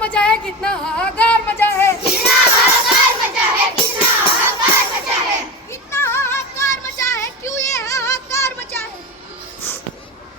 मचा है, कितना हाहाकार मचा है, कितना हाहाकार मचा है, कितना हाहाकार मचा है, कितना हाहाकार मचा है, क्यों ये हाहाकार मचा है।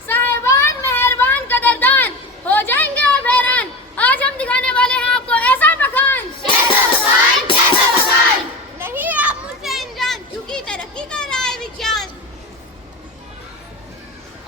साहिबान मेहरबान कदरदान हो जाएंगे आप हैरान, आज हम दिखाने वाले हैं आपको ऐसा बखान। कैसा बखान, कैसा बखान, नहीं है आप मुझसे अनजान, क्योंकि तरक्की कर रहा है विज्ञान।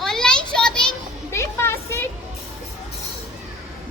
Online shopping, big basket,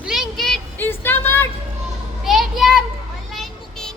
Blinkit, Instamart, Paytm, online booking,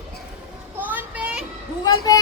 phone पे, गूगल पे।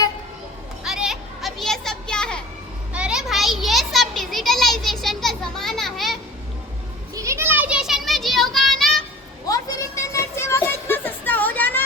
अरे अब ये सब क्या है। अरे भाई ये सब डिजिटलाइजेशन का जमाना है। डिजिटलाइजेशन में जियो का आना और फिर इंटरनेट सेवा का इतना सस्ता हो जाना,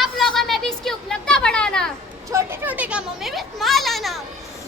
आप लोगों में भी इसकी उपलब्धता बढ़ाना, छोटे छोटे कामों में भी इस्तेमाल आना,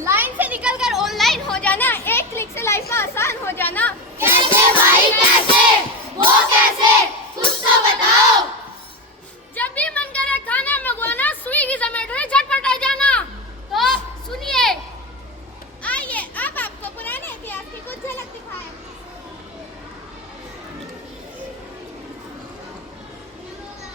लाइन से निकलकर ऑनलाइन हो जाना, एक क्लिक से लाइफ का आसान हो जाना। कैसे भाई कैसे, वो कैसे, कुछ तो बताओ। जब भी मन करे खाना मंगवाना, स्विगी जोमेटो से झटपट आ जाना। तो सुनिए, आइए अब आपको पुराने इतिहास की कुछ झलक दिखाएं।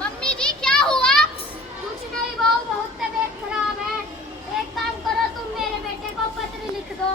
मम्मी जी क्या हुआ? कुछ नहीं बहू, बहुत तबीयत खराब है। एक काम करो, तुम मेरे बेटे को पत्र लिख दो।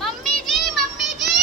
मम्मी जी, मम्मी जी।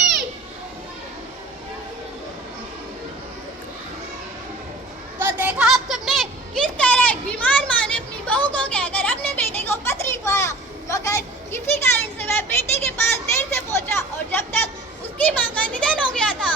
तो देखा आप सबने किस तरह एक बीमार माँ ने अपनी बहू को कहकर अपने बेटे को पत्र लिखवाया, मगर किसी कारण से वह बेटे के पास देर से पहुंचा और जब तक उसकी माँ का निधन हो गया था।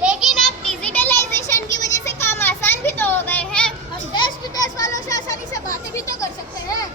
लेकिन अब डिजिटलाइजेशन की वजह से काम आसान भी तो हो गए हैं। हम देश विदेश वालों से आसानी से बातें भी तो कर सकते हैं।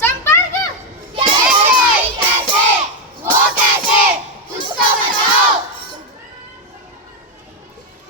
संपर्क कैसे भाई कैसे, वो कैसे, कुछ तो बताओ।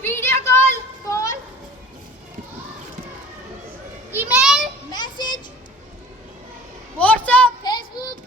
Video call, email, message, WhatsApp, Facebook,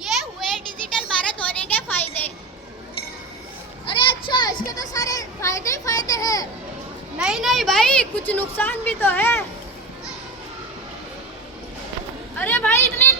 ये हुए डिजिटल भारत होने के फायदे। अरे अच्छा, इसके तो सारे फायदे ही फायदे हैं। नहीं नहीं भाई, कुछ नुकसान भी तो है। अरे भाई इतने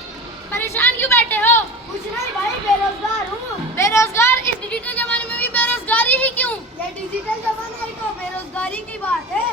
परेशान क्यों बैठे हो? कुछ नहीं भाई, बेरोजगार हूँ। बेरोजगार? इस डिजिटल जमाने में भी बेरोजगारी ही क्यों? ये डिजिटल जमाना ही तो बेरोजगारी की बात है।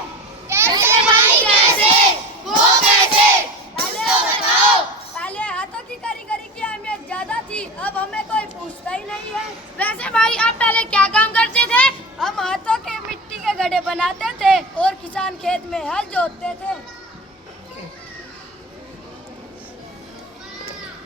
कैसे भाई कैसे, वो कैसे, कुछ तो बताओ। पहले हाथों की कारीगरी की अहमियत ज्यादा थी, अब हमें कोई पूछता ही नहीं है। वैसे भाई आप पहले क्या काम करते थे? हम हाथों के मिट्टी के गड्ढे बनाते थे और किसान खेत में हल जोतते थे।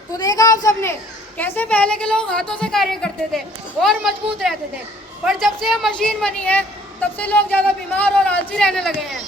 तो देखा आप सबने कैसे पहले के लोग हाथों से कार्य करते थे और मजबूत रहते थे, पर जब से यह मशीन बनी है तब से लोग ज्यादा बीमार और आलसी रहने लगे हैं।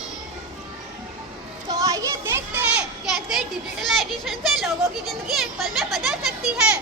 तो आइए देखते हैं कैसे डिजिटलाइजेशन से लोगों की जिंदगी एक पल में बदल सकती है।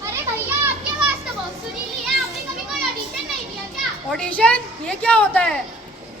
अरे भैया आपके आवाज तो बहुत सुरीली है, आपने कभी कोई ऑडिशन नहीं दिया क्या? ऑडिशन, ये क्या होता है?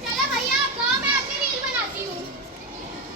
चलो भैया गाँव में आके रील बनाती हूँ।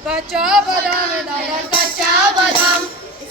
कच्चा बादाम दादा, कच्चा बादाम,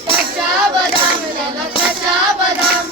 कच्चा बादाम दादा, कच्चा बादाम,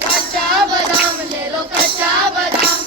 कच्चा बादाम ले लो, कच्चा बादाम,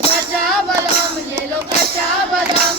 कच्चा बादाम ले लो, कच्चा बादाम।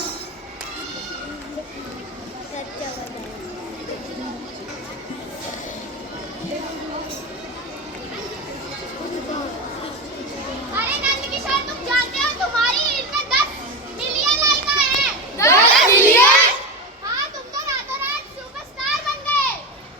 अरे नंदकिशोर, तुम जानते हो तुम्हारी रील में 10 मिलियन लाइक आए हैं। 10 मिलियन? हाँ, तुम तो रातों रात सुपरस्टार बन गए।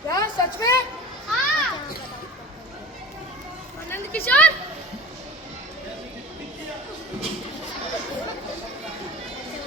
क्या सच में? हाँ। आनंद किशोर,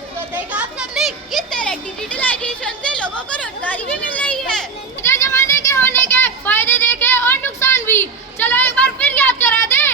तो देखा आप सबने किस तरह डिजिटलाइजेशन से लोगों को रोजगारी भी मिल रही है। डिजिटल जमाने के होने के फायदे देखे और नुकसान भी, चलो एक बार फिर याद करा दें।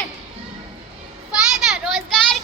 फायदा रोजगार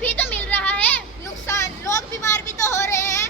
भी तो मिल रहा है, नुकसान लोग बीमार भी तो हो रहे हैं।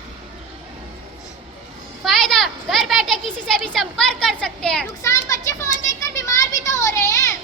फायदा घर बैठे किसी से भी संपर्क कर सकते हैं। नुकसान बच्चे फोन देखकर बीमार भी तो हो रहे हैं।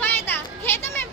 फायदा खेतों में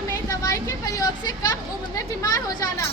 गांव में दवाई के प्रयोग से कम उम्र में बीमार हो जाना।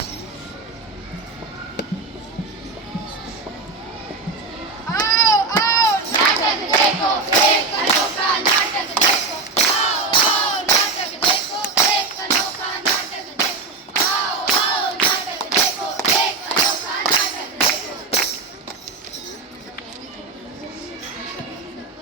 आओ आओ नाटक देखो, एक अनोखा नाटक देखो। आओ आओ नाटक देखो, एक अनोखा नाटक देखो। आओ आओ नाटक देखो, एक अनोखा नाटक देखो।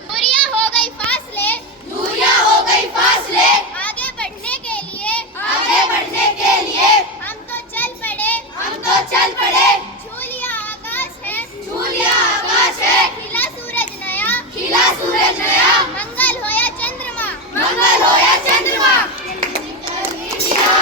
दूरियां हो गई फासले, दूरियां हो गई फासले, आगे बढ़ने के लिए, आगे बढ़ने के लिए हम तो चल पड़े, हम तो चल पड़े। छू लिया आकाश है, छू लिया आकाश है, खिला सूरज नया, खिला सूरज नया, मंगल होया चंद्रमा, मंगल होया चंद्रमा। डिजिटल इंडिया,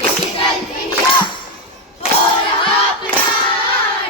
डिजिटल इंडिया हो रहा अपना।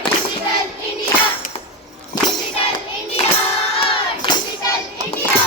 Digital India, digital India, digital India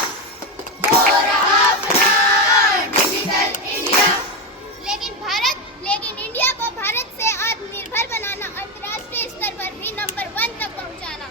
हो रहा अपना। Digital India. लेकिन इंडिया को भारत से आत्मनिर्भर बनाना, अंतर्राष्ट्रीय स्तर पर भी नंबर 1 तक पहुंचाना।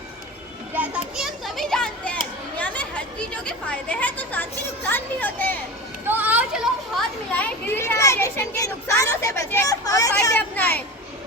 जैसा कि हम सभी जानते हैं, दुनिया में हर चीजों के फायदे हैं तो साथ ही नुकसान भी होते हैं। तो आओ चलो हाथ मिलाएं, डिजिटलाइजेशन के नुकसानों से बचें और फायदे अपनाएं।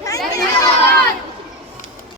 धन्यवाद।